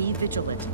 Be vigilant.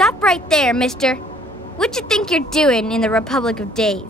Stop right there, mister. What you think you're doing in the Republic of Dave?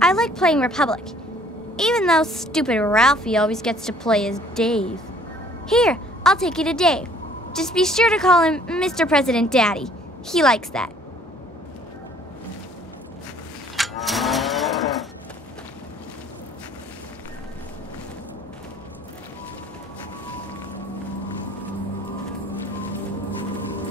I like playing Republic, even though stupid Ralphie always gets to play as Dave. Here, I'll take you to Dave. Just be sure to call him Mr. President Daddy. He likes that.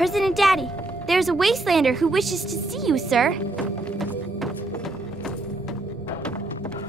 President Daddy, there's a Wastelander who wishes to see you, sir.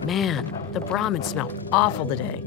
Man, the Brahmin smelled awful today.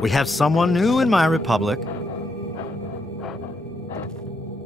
We have someone new in my republic.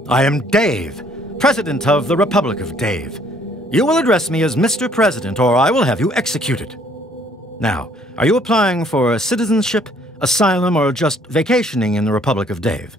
I am Dave, President of the Republic of Dave. You will address me as Mr. President, or I will have you executed. Now, are you applying for citizenship, asylum, or just vacationing in the Republic of Dave?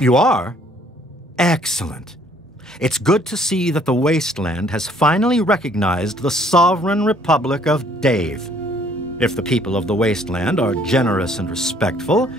You are? Excellent. It's good to see that the Wasteland has finally recognized the sovereign Republic of Dave. If the people of the Wasteland are generous and respectful,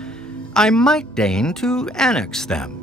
I might deign to annex them.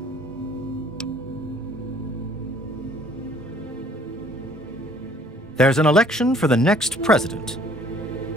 There's an election for the next president.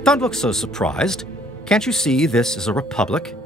Don't look so surprised. Can't you see this is a republic?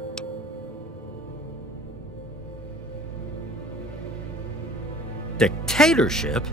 Dictatorship?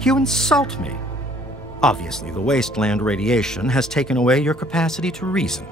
You insult me. Obviously, the wasteland radiation has taken away your capacity to reason.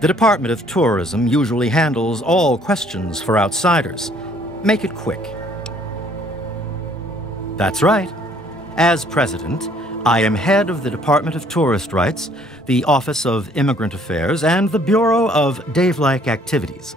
The Department of Tourism usually handles all questions for outsiders. Make it quick. That's right. As president, I am head of the Department of Tourist Rights, the Office of Immigrant Affairs, and the Bureau of Dave-like Activities.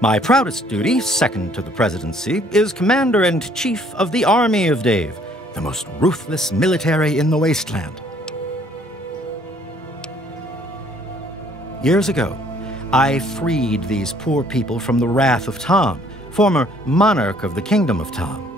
My proudest duty, second to the presidency, is Commander-in-Chief of the Army of Dave, the most ruthless military in the wasteland. Years ago, I freed these poor people from the wrath of Tom, former monarch of the Kingdom of Tom.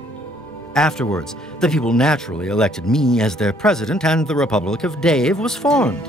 Afterwards, the people naturally elected me as their president, and the Republic of Dave was formed.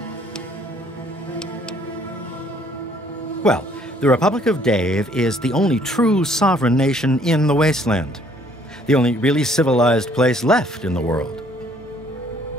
Well, the Republic of Dave is the only true sovereign nation in the wasteland, the only really civilized place left in the world.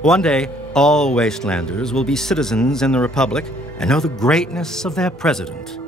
One day, all wastelanders will be citizens in the Republic and know the greatness of their president.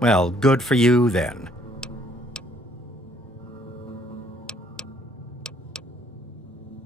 Well, good for you then.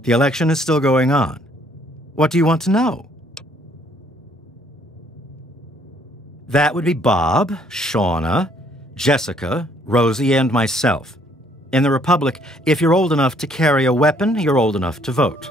The election is still going on. What do you want to know? That would be Bob, Shauna, Jessica, Rosie, and myself. In the Republic, if you're old enough to carry a weapon, you're old enough to vote.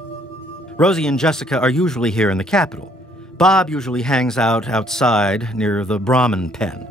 Rosie and Jessica are usually here in the capital. Bob usually hangs out outside near the Brahmin pen.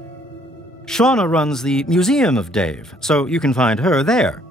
Shauna runs the Museum of Dave, so you can find her there.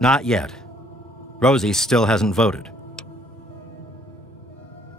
Not yet. Rosie still hasn't voted.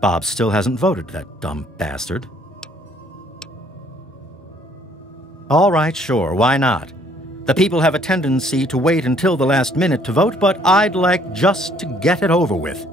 Bob still hasn't voted, that dumb bastard. All right, sure, why not? The people have a tendency to wait until the last minute to vote, but I'd like just to get it over with.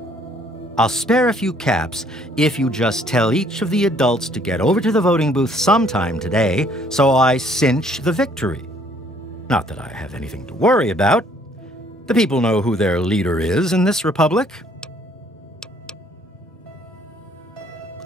I'll spare a few caps if you just tell each of the adults to get over to the voting booth sometime today, so I cinch the victory. Not that I have anything to worry about. The people know who their leader is in this republic.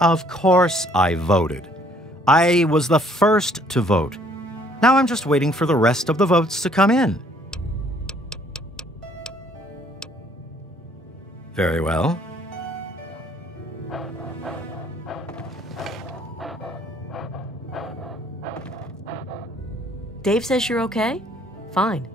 Of course I voted. I was the first to vote. Now I'm just waiting for the rest of the votes to come in. Very well. Dave says you're okay? Fine.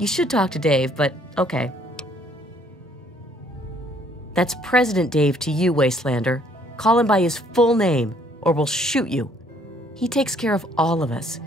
You should talk to Dave, but okay. That's President Dave to you, Wastelander. Call him by his full name, or we'll shoot you. He takes care of all of us,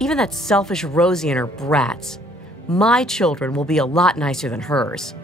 even that selfish Rosie and her brats. My children will be a lot nicer than hers.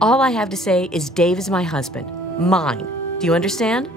All I have to say is Dave is my husband, mine. Do you understand?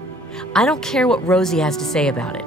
I don't care what Rosie has to say about it.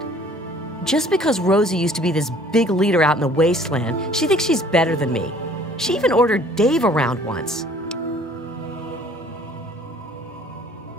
Just because Rosie used to be this big leader out in the wasteland, she thinks she's better than me. She even ordered Dave around once.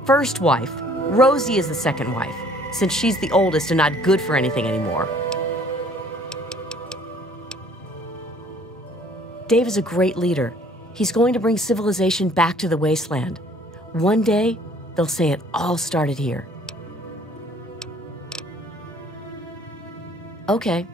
First wife. Rosie is the second wife, since she's the oldest and not good for anything anymore. Dave is a great leader. He's going to bring civilization back to the wasteland. One day, they'll say it all started here. Okay.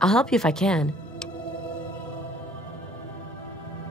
I'll help you if I can.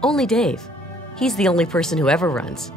Only Dave. He's the only person who ever runs.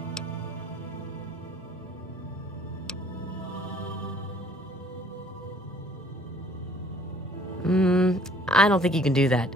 I don't think you can do that.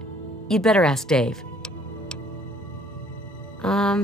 You'd better ask Dave.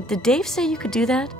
Did Dave say you could do that?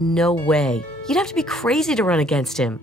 No way. You'd have to be crazy to run against him.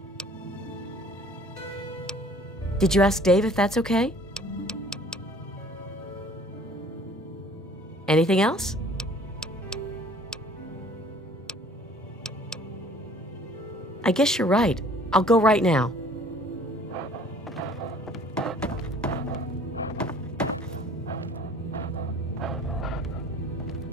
Did you ask Dave if that's okay? Anything else? I guess you're right. I'll go right now.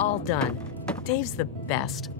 All done. Dave's the best.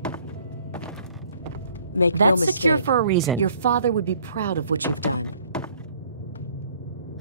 That's secure for a reason. Your father would be proud of what you've done.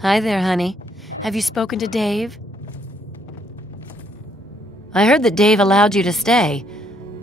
Hi there, honey. Have you spoken to Dave? I heard that Dave allowed you to stay.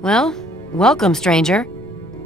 Well, welcome, stranger.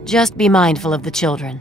Just be mindful of the children.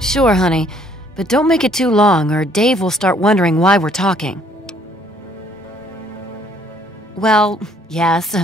Sure, honey, but don't make it too long or Dave will start wondering why we're talking. Well, yes.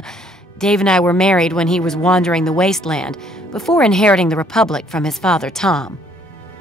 Dave and I were married when he was wandering the wasteland, before inheriting the Republic from his father, Tom.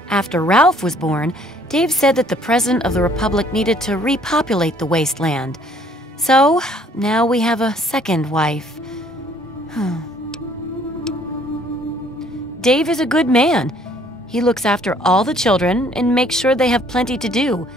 After Ralph was born, Dave said that the President of the Republic needed to repopulate the wasteland. So, now we have a second wife. Dave is a good man. He looks after all the children and makes sure they have plenty to do.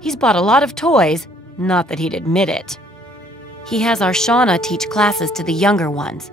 He's bought a lot of toys, not that he'd admit it. He has our Shauna teach classes to the younger ones.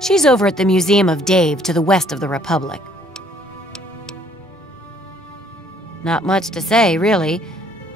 She's over at the Museum of Dave to the west of the Republic. Not much to say, really.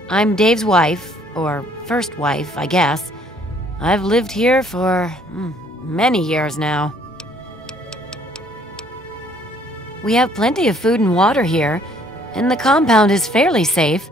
I'm Dave's wife, or first wife, I guess. I've lived here for many years now. We have plenty of food and water here, and the compound is fairly safe.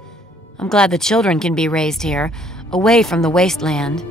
I'm glad the children can be raised here, away from the wasteland.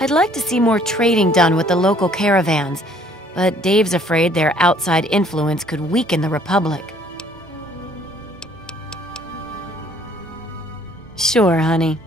I'd like to see more trading done with the local caravans, but Dave's afraid their outside influence could weaken the Republic. Sure, honey.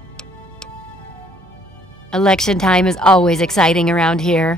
Election time is always exciting around here.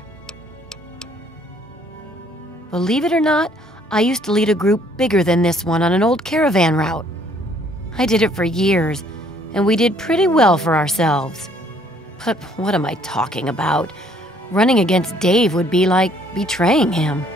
Believe it or not, I used to lead a group bigger than this one on an old caravan route. I did it for years, and we did pretty well for ourselves. But what am I talking about? Running against Dave would be like betraying him.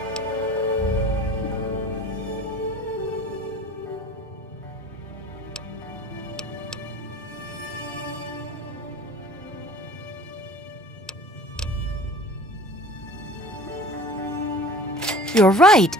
You're right.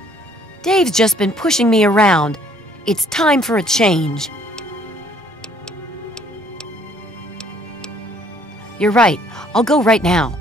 Dave's just been pushing me around. It's time for a change. You're right. I'll go right now.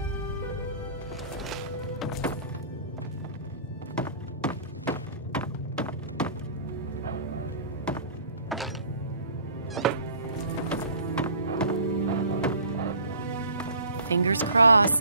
Fingers crossed.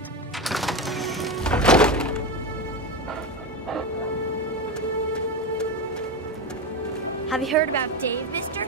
Have you heard about Dave, mister?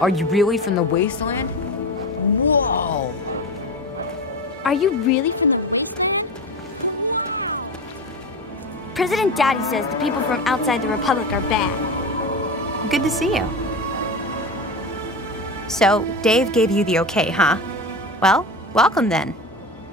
Are you really from the wasteland? Whoa! Are you really from the wasteland? President Daddy says the people from outside the Republic are bad. Good to see you. So, Dave gave you the okay, huh? Well, welcome then.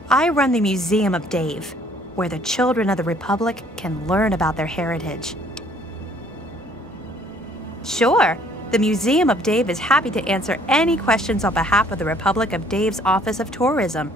I run the Museum of Dave, where the children of the Republic can learn about their heritage. Sure, the Museum of Dave is happy to answer any questions on behalf of the Republic of Dave's Office of Tourism.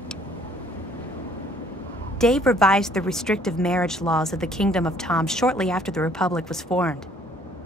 Dave revised the restrictive marriage laws of the Kingdom of Tom shortly after the Republic was formed.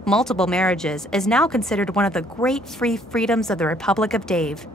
Multiple marriages is now considered one of the great free freedoms of the Republic of Dave.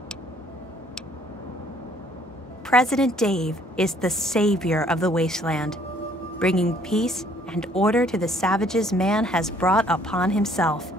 President Dave is the savior of the wasteland, bringing peace and order to the savages man has brought upon himself.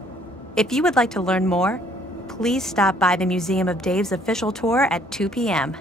If you would like to learn more, please stop by the Museum of Dave's official tour at 2 p.m.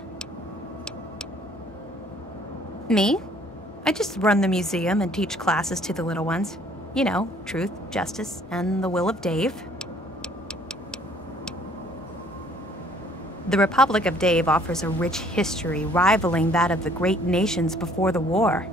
Me? I just run the museum and teach classes to the little ones. You know, truth, justice, and the will of Dave. The Republic of Dave offers a rich history rivaling that of the great nations before the war.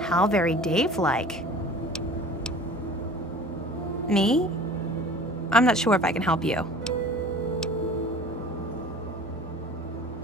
How very Dave-like. Me? I'm not sure if I can help you.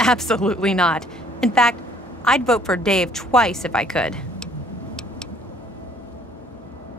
Absolutely not. In fact, I'd vote for Dave twice if I could.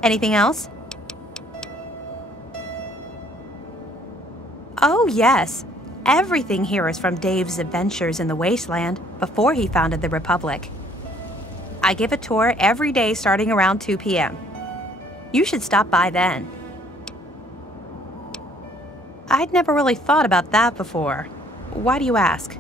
Anything else? Oh, yes. Everything here is from Dave's adventures in the Wasteland before he founded the Republic. I give a tour every day starting around 2 p.m. You should stop by then. I'd never really thought about that before. Why do you ask?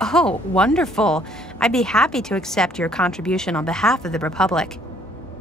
Oh, wonderful. I'd be happy to accept your contribution on behalf of the Republic.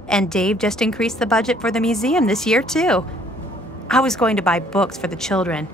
And Dave just increased the budget for the museum this year, too. I was going to buy books for the children,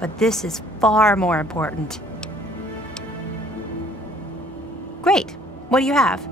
but this is far more important. Great. What do you have?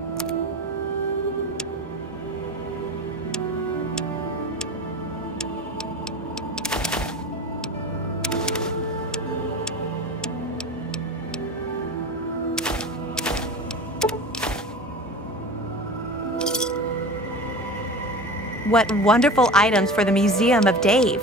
What wonderful items for the Museum of Dave.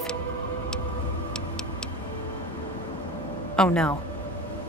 Oh no.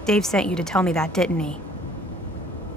Dave sent you to tell me that, didn't he?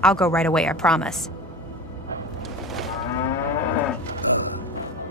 I'll go right away, I promise.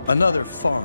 Another farm.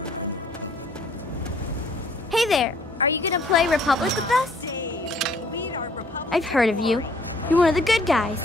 Hey there! Are you gonna play Republic with us? I've heard of you. You're one of the good guys.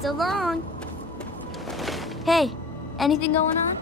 So long. Hey, anything going on?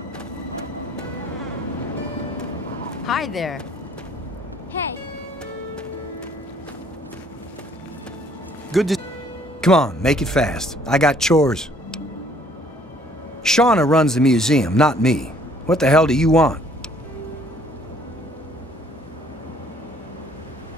Hi there. Hey. Good to... Come on, make it fast. I got chores. Shauna runs the museum, not me. What the hell do you want?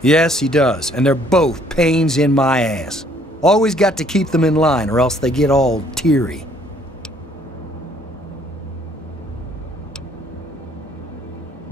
Yes, he does, and they're both pains in my ass. Always got to keep them in line or else they get all teary.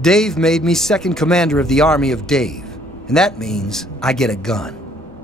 Dave made me second commander of the Army of Dave, and that means I get a gun.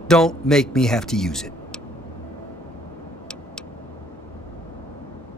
Don't make me have to use it.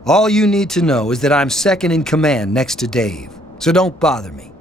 All you need to know is that I'm second in command next to Dave, so don't bother me.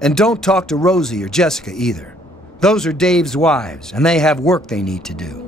And don't talk to Rosie or Jessica either. Those are Dave's wives, and they have work they need to do.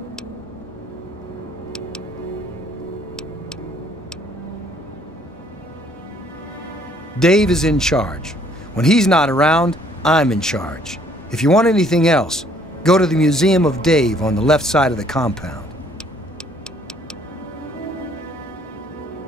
Dave is in charge. When he's not around, I'm in charge. If you want anything else, go to the Museum of Dave on the left side of the compound.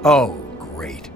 Oh, great.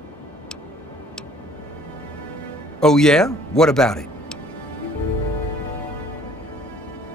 Oh yeah? What about it?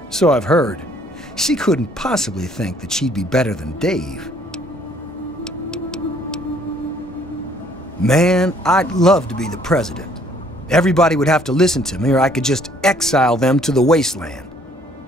So I've heard. She couldn't possibly think that she'd be better than Dave. Man, I'd love to be the president. Everybody would have to listen to me or I could just exile them to the wasteland.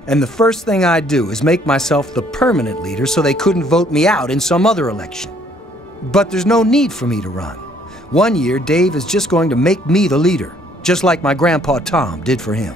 And the first thing I'd do is make myself the permanent leader so they couldn't vote me out in some other election. But there's no need for me to run. One year, Dave is just going to make me the leader, just like my grandpa Tom did for him.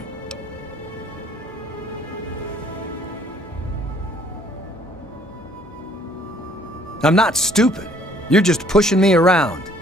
I'm not stupid. You're just pushing me around.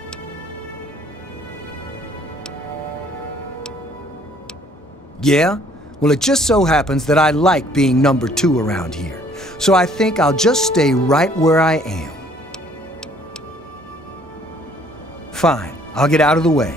Yeah? Well, it just so happens that I like being number 2 around here. So I think I'll just stay right where I am. Fine, I'll get out of the way.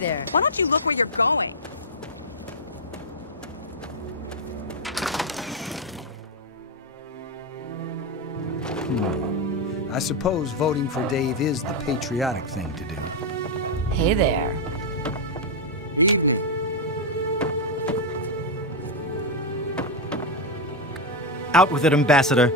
there. Why don't you look where you're going? I suppose voting for Dave is the patriotic thing to do. Hey there. Out with it, Ambassador.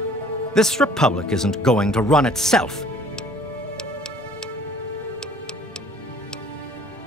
This republic isn't going to run itself.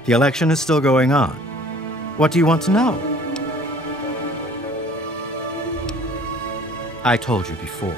The election is still going on. What do you want to know? I told you before.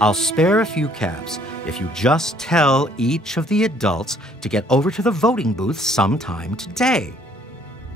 I'll spare a few caps if you just tell each of the adults to get over to the voting booth sometime today.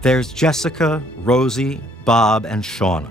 There's Jessica, Rosie, Bob, and Shauna.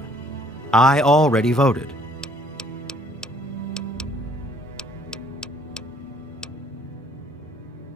I already voted.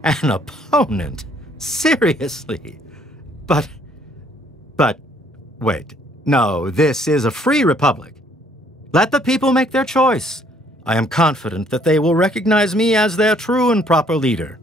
An opponent? Seriously? But, wait. No, this is a free republic. Let the people make their choice. I am confident that they will recognize me as their true and proper leader.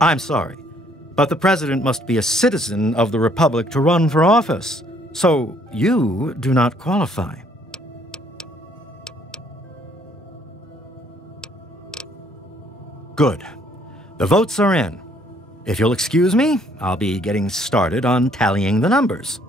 I'm sorry, but the president must be a citizen of the republic to run for office, so you do not qualify. Good. The votes are in. If you'll excuse me, I'll be getting started on tallying the numbers.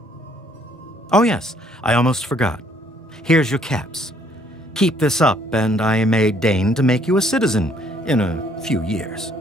Oh yes, I almost forgot. Here's your caps. Keep this up, and I may deign to make you a citizen in a few years.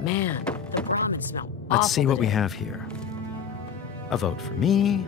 Man, the ramen smell awful. Let's see what we today. have here. A vote for me.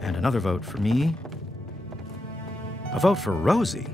And another vote for me. A vote for Rosie.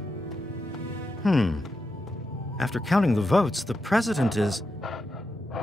After counting the votes, the president is...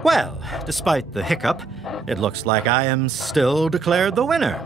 Well, despite the hiccup, it looks like I am still declared the winner.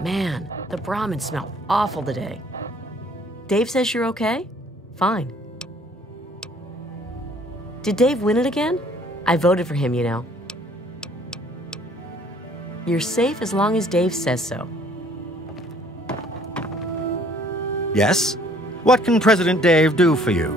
Man, the Brahmins smell awful today. Dave says you're okay? Fine. Did Dave win it again? I voted for him, you know. You're safe as long as Dave says so. Yes? What can President Dave do for you?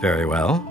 Very well.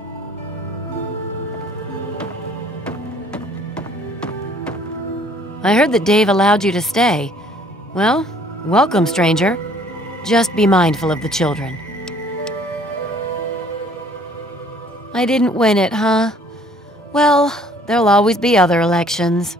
I heard that Dave allowed you to stay. Well, welcome, stranger. Just be mindful of the children. I didn't win it, huh? Well, there'll always be other elections.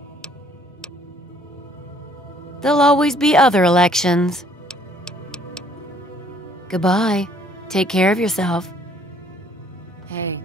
There'll always be other elections. Goodbye. Take care of yourself. Hey.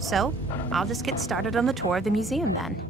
So, I'll just get started on the tour of the museum then.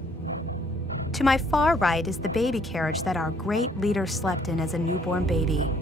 To my far right is the baby carriage that our great leader slept in as a newborn baby.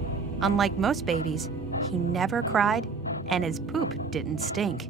Unlike most babies, he never cried, and his poop didn't stink.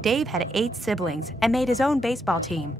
Dave had 8 siblings and made his own baseball team.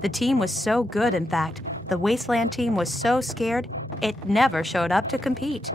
The team was so good, in fact, the Wasteland team was so scared, it never showed up to compete.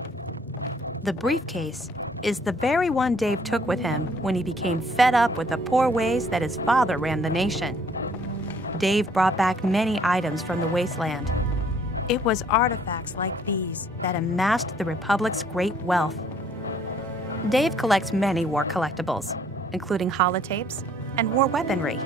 The briefcase is the very one Dave took with him when he became fed up with the poor ways that his father ran the nation. Dave brought back many items from the Wasteland. It was artifacts like these that amassed the Republic's great wealth. Dave collects many war collectibles, including holotapes, and wore weaponry.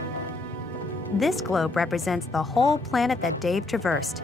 This globe represents the whole planet that Dave traversed.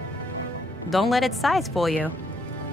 Don't let its size fool you.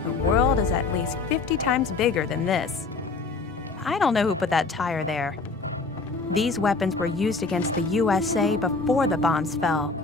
The world is at least 50 times bigger than this. I don't know who put that tire there. These weapons were used against the USA before the bombs fell.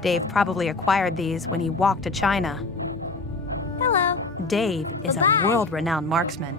Dave probably acquired these when he walked to China. Hello. Dave is Bye-bye. a world-renowned marksman,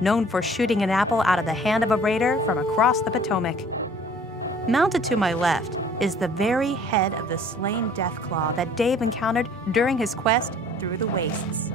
known for shooting an apple out of the hand of a raider from across the Potomac. Mounted to my left is the very head of the slain Deathclaw that Dave encountered during his quest through the wastes.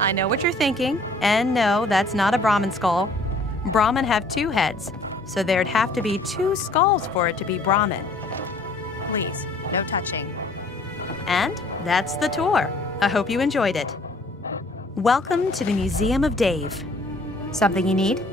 I know what you're thinking, and no, that's not a Brahmin skull. Brahmin have 2 heads, so there'd have to be 2 skulls for it to be Brahmin. Please, no touching. And that's the tour. I hope you enjoyed it. Welcome to the Museum of Dave. Something you need?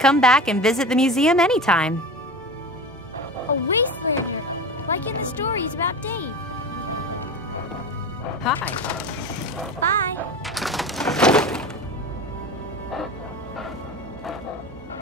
Come back and visit the museum anytime. A wastelander, like in the stories about Dave. Hi. Bye.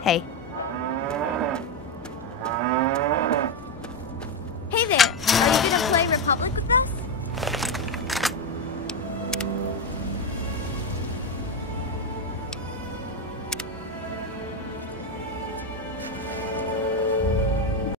Hey,